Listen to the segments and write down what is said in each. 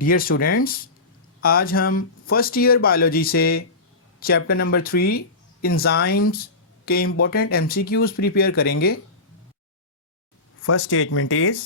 Dear students, आज हम first year biology से चैप्टर नंबर 3 इंजाइम्स के इम्पोर्टेंट MCQs प्रिपेयर करेंगे। First statement is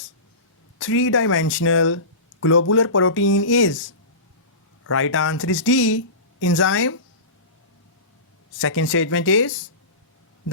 3-dimensional globular protein is. Right answer is D, enzyme. Second statement is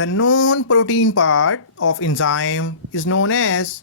the non-protein part of enzyme is known as.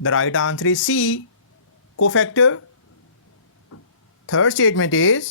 The right answer is C, cofactor. Third statement is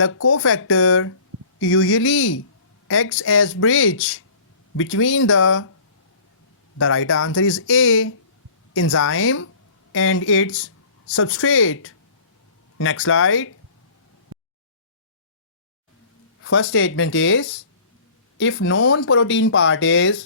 the cofactor usually acts as bridge between the right answer is A, enzyme and its substrate. Next slide. First statement is if non-protein part is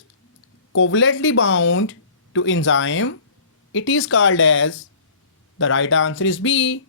covalently bound to enzyme, it is called as. The right answer is B,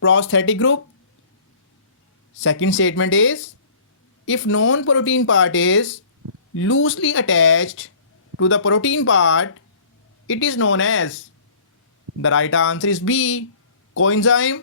prosthetic group. Second statement is if non-protein part is loosely attached to the protein part, it is known as. The right answer is B, coenzyme.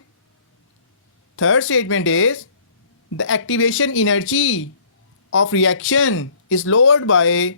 Third statement is the activation energy of reaction is lowered by.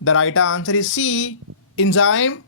The right answer is C, enzyme.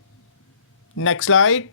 Next slide.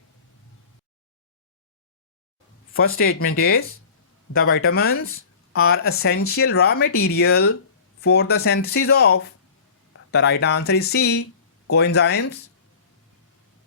First statement is the vitamins are essential raw material for the synthesis of. The right answer is C, coenzymes.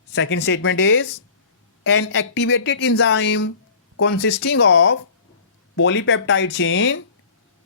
Second statement is an activated enzyme consisting of polypeptide chain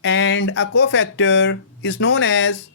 and a cofactor is known as.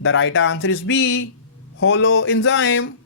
The right answer is B, holoenzyme.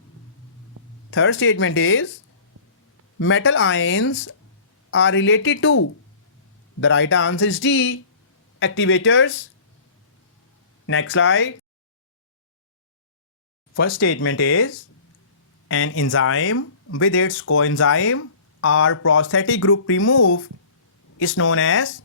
Third statement is metal ions are related to. The right answer is D, activators. Next slide. First statement is an enzyme with its coenzyme or prosthetic group removed is known as.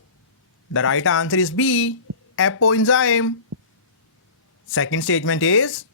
The right answer is B, apoenzyme. Second statement is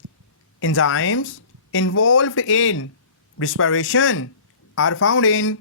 enzymes involved in respiration are found in.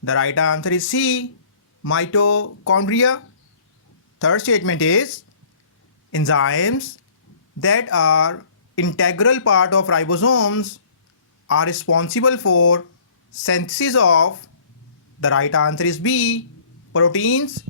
The right answer is C, mitochondria. Third statement is enzymes that are integral part of ribosomes are responsible for synthesis of. The right answer is B, proteins.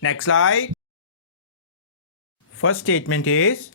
Next slide. First statement is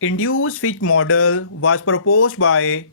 induced Fitch model was proposed by.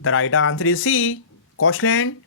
The right answer is C, Koshland.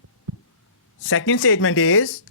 Second statement is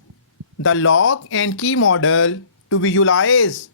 the lock and key model to visualize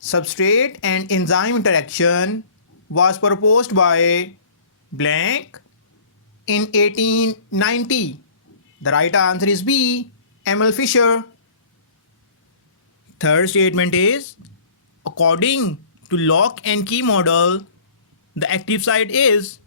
substrate and enzyme interaction was proposed by blank in 1890. The right answer is B, Emil Fischer. Third statement is according to lock and key model, the active site is.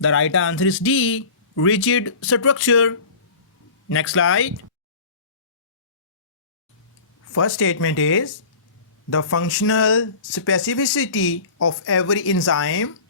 The right answer is D, rigid structure. Next slide. First statement is the functional specificity of every enzyme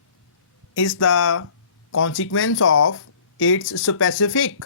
is the consequence of its specific.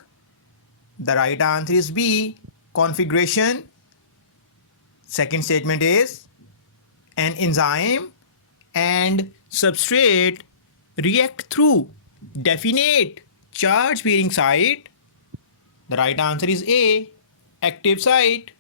The right answer is B, configuration. Second statement is an enzyme and substrate react through definite charge bearing site. The right answer is A, active site.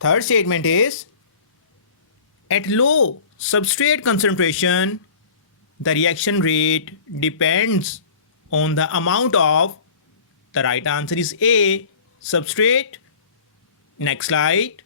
Third statement is at low substrate concentration, the reaction rate depends on the amount of. The right answer is A, substrate. Next slide.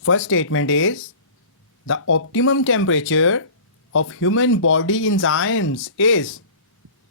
First statement is the optimum temperature of human body enzymes is.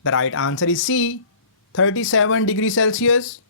The right answer is C, 37 degrees Celsius.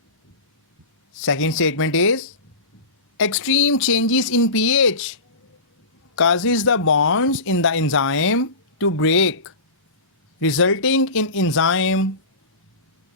Second statement is extreme changes in pH causes the bonds in the enzyme to break, resulting in enzyme.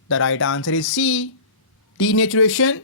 The right answer is C, denaturation.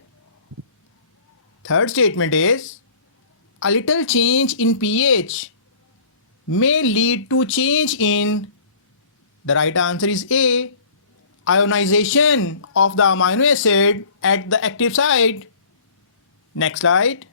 Third statement is a little change in pH may lead to change in. The right answer is A, ionization of the amino acid at the active site. Next slide.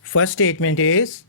First statement is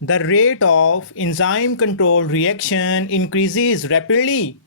the rate of enzyme controlled reaction increases rapidly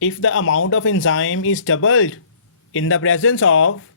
if the amount of enzyme is doubled in the presence of.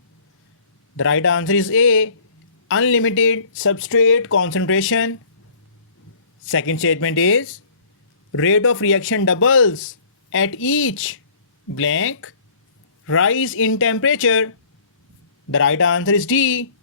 The right answer is A, unlimited substrate concentration. Second statement is rate of reaction doubles at each blank rise in temperature. The right answer is D,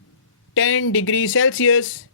10 degrees Celsius.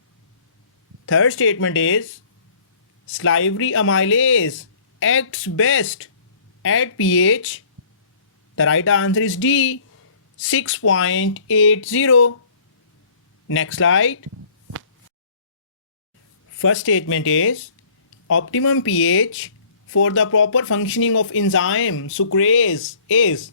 Third statement is salivary amylase acts best at pH. The right answer is D, 6.80. Next slide. First statement is optimum pH for the proper functioning of enzyme sucrase is.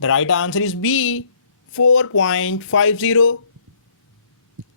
The right answer is B, 4.50.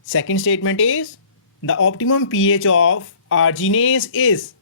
Second statement is the optimum pH of arginase is.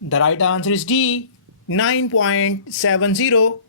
The right answer is D, 9.70.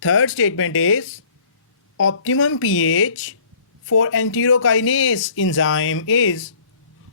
Third statement is optimum pH for enterokinase enzyme is.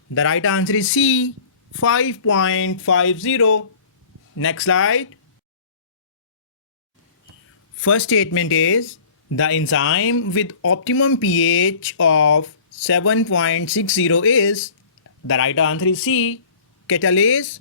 The right answer is C, 5.50. Next slide. First statement is the enzyme with optimum pH of 7.60 is. The right answer is C, catalase.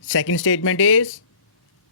Second statement is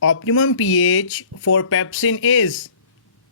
optimum pH for pepsin is.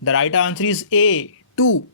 The right answer is A, 2.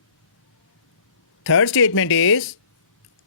Third statement is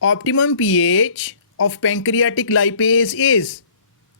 optimum pH of pancreatic lipase is.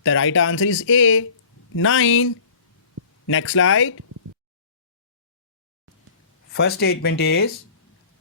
The right answer is A, 9. Next slide. First statement is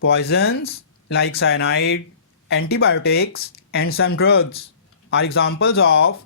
poisons like cyanide, antibiotics, and some drugs are examples of.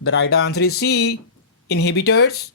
The right answer is C, inhibitors.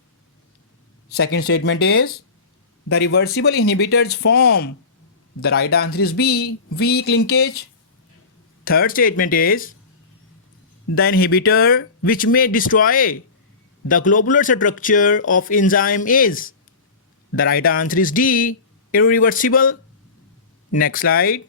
Second statement is the reversible inhibitors form. The right answer is B, weak linkage. Third statement is the inhibitor which may destroy the globular structure of enzyme is. The right answer is D, irreversible. Next slide.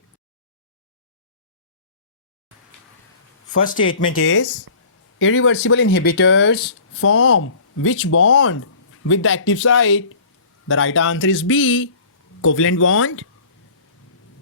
First statement is irreversible inhibitors form which bond with the active site. The right answer is B, covalent bond.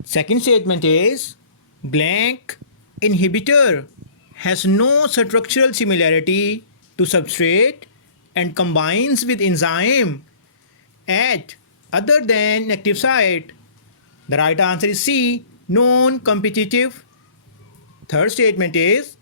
Second statement is blank inhibitor has no structural similarity to substrate and combines with enzyme at other than active site. The right answer is C, non-competitive. Third statement is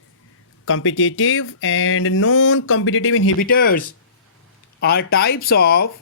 competitive and non-competitive inhibitors are types of.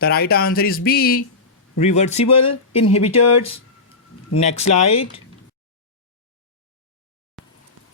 The right answer is B, reversible inhibitors. Next slide.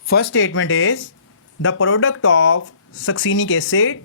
First statement is the product of succinic acid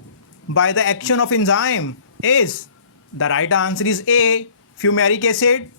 by the action of enzyme is. The right answer is A, fumaric acid.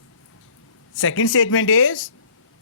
Second statement is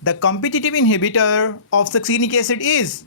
the competitive inhibitor of succinic acid is.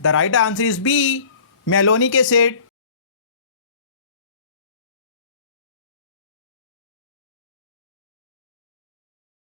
The right answer is B, malonic acid.